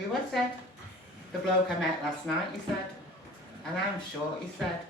Who I said? The bloke I met last night, he said. And I'm short, he said.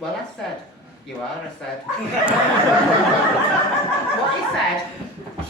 Well, I said. You are, I said. What he said?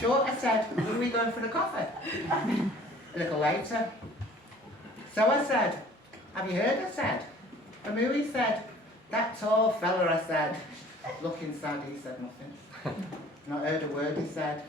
Short, I said. When are we going for the coffee? A little later. So I said. Have you heard, I said. From who, he said. That tall fella, I said. Looking sad, he said nothing. Not heard a word, he said.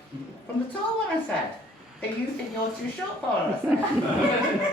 From the tall one, I said. That you think you're too short for, I said.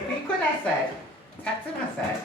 But you could, I said. Text him, I said.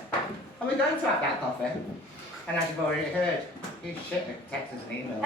Are we going to have that coffee? And as you've already heard, you shit at text us and email.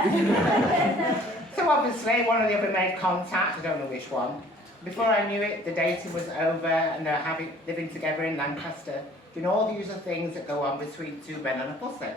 So obviously, one or the other made contact, I don't know which one. Before I knew it, the dating was over and they're living together in Lancaster, doing all the usual things that go on between two men and a pussy.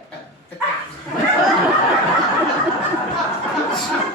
The cat.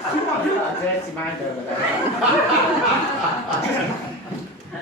Someone's got a dirty mind over there.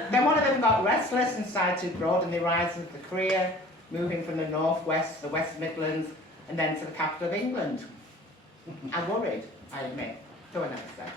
Then one of them got restless and decided to broaden the horizons of the career, moving from the northwest to the West Midlands and then to the capital of England. I worried, I admit, so I never said.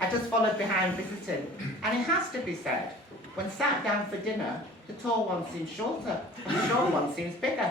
I just followed behind visiting, and it has to be said, when sat down for dinner, the tall one seems shorter, and the short one seems bigger.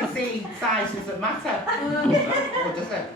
You see, size doesn't matter. Or does it?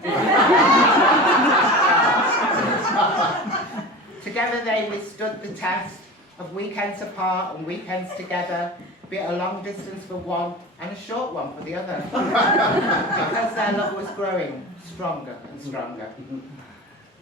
Together they withstood the test of weekends apart and weekends together, be it a long distance for one and a short one for the other. Because their love was growing stronger and stronger.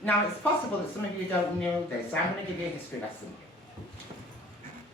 Now, it's possible that some of you don't know this, so I'm going to give you a history lesson.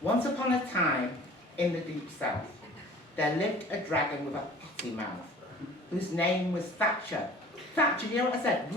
Once upon a time, in the deep south, there lived a dragon with a potty mouth, whose name was Thatcher. Thatcher, you know what I said?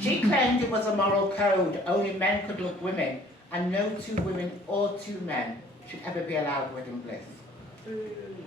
She claimed it was a moral code, only men could love women, and no two women or two men should ever be allowed wedding bliss.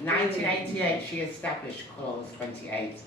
1988, she established Clause 28.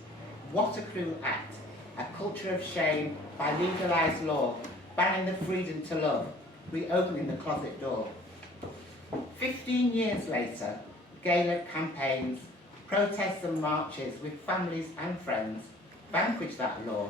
What a cruel act. A culture of shame by legalised law, banning the freedom to love, reopening the closet door. 15 years later, Gaelic campaigns, protests and marches with families and friends vanquished that law.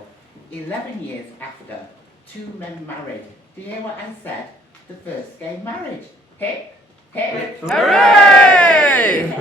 11 years after, two men married. Do you hear what I said? The first gay marriage. Hip, hip, hooray!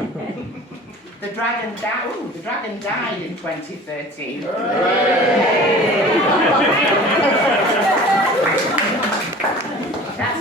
The dragon died in 2013. That's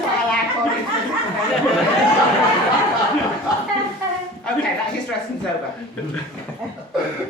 what I like all these. Okay, that history lesson's over.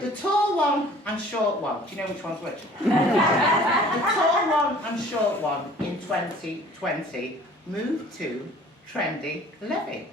The tall one and short one. Do you know which one's which? The tall one and short one in 2020 moved to Trendy Levy.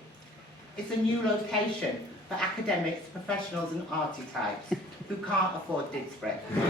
It's a new location for academics, professionals and arty types who can't afford Didsbury. It's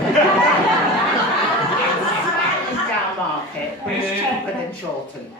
slightly down market, but it's cheaper than Chorlton.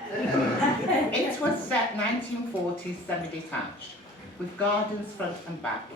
It was set 1940s semi-detached, with gardens front and back.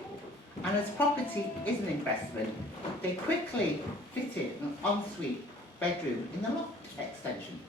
And as property is an investment, they quickly fitted an ensuite bedroom in the loft extension.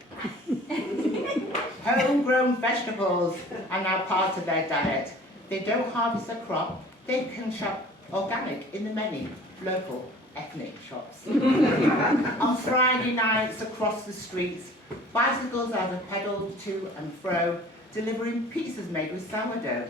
Homegrown vegetables are now part of their diet. They don't harvest a crop, they can shop organic in the many local ethnic shops. On Friday nights across the streets, bicycles are pedalled to and fro, delivering pizzas made with sourdough,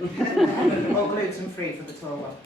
or gluten-free for the tall one.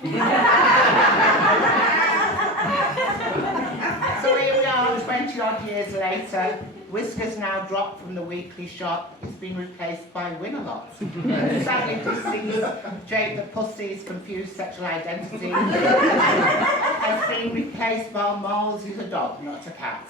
So here we are, 20 odd years later. Whiskers now dropped from the weekly shop. It's been replaced by Win-A-Lot. Sadly deceased, Jake the Pussy's confused sexual identity has been replaced by Miles, who's a dog, not a cat.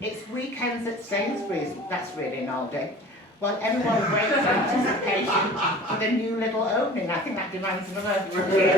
It's weekends at Sainsbury's, that's really an oldie, while everyone waits in anticipation for the new little opening. I think that demands another review.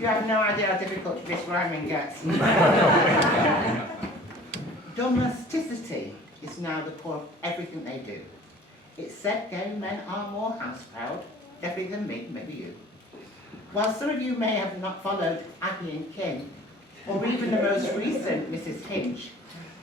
You have no idea how difficult this rhyming gets. Domesticity is now the core of everything they do. It's said gay men are more house proud, definitely than me, maybe you. While some of you may have not followed Aggie and Kim, or even the most recent Mrs. Hinch,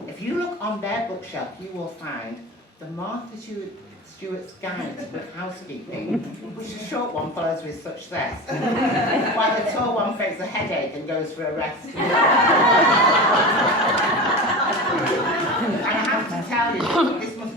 if you look on their bookshelf, you will find the Martha Stewart's Guide to Housekeeping, which the short one follows with such zest, while the tall one fakes a headache and goes for a rest.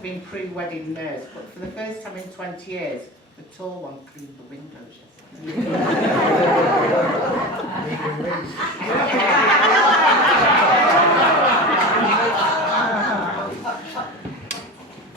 been pre-wedding nurse, but for the first time in 20 years, the tall one cleaned the windows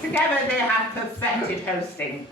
Together they have perfected hosting.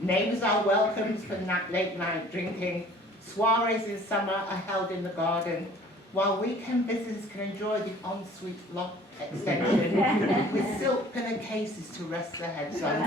Neighbours are welcomed for late night drinking. Soirees in summer are held in the garden, while weekend visitors can enjoy the ensuite loft extension with silk pillowcases to rest their heads on.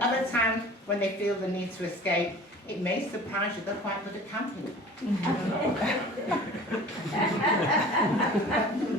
Other times, when they feel the need to escape, it may surprise you they're quite good at camping.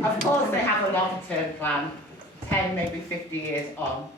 Of course, they have a long-term plan, 10, maybe 50 years on.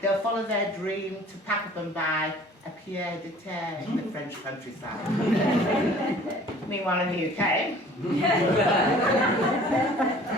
They'll follow their dream to pack up and buy a pied de terre in the French countryside. Meanwhile, in the UK,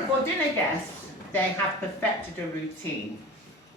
for dinner guests, they have perfected a routine.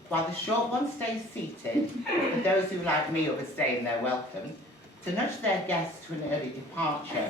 While the short one stays seated, and those who, like me, overstay in their welcome, to nudge their guests to an early departure,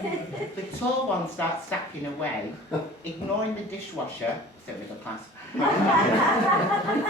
the tall one starts stacking away, ignoring the dishwasher, so middle class,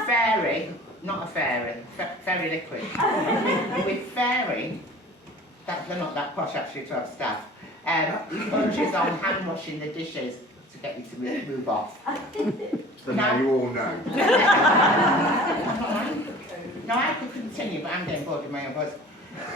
fairy, not a fairy, fairy liquid, with fairy, they're not that posh actually to have staff, punches on hand washing the dishes to get you to move off. So now you all know. Now I could continue, but I'm getting bored with my own voice.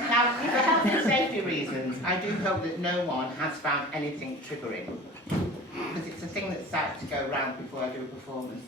Now, for health and safety reasons, I do hope that no one has found anything triggering, because it's a thing that's started to go around before I do a performance.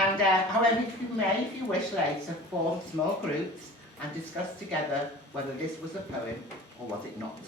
However, if you may, if you wish later, form small groups and discuss together whether this was a poem or was it not.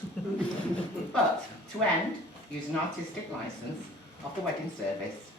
But, to end, use an artistic license of the wedding service.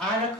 I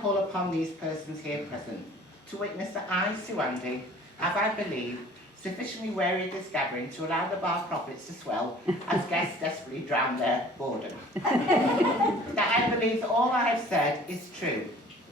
call upon these persons here present to witness that I, Sue Andy, have, I believe, sufficiently wary of this gathering to allow the bar profits to swell as guests desperately drown their boredom. That I believe that all I have said is true,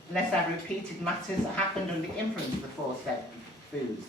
unless I've repeated matters that happened under the influence of the aforesaid booze.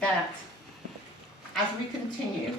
That, as we continue,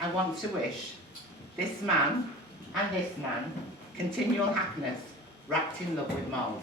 I want to wish this man and this man continual happiness wrapped in love with Moles.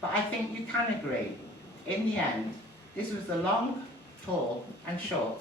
But I think you can agree, in the end, this was the long, tall and short.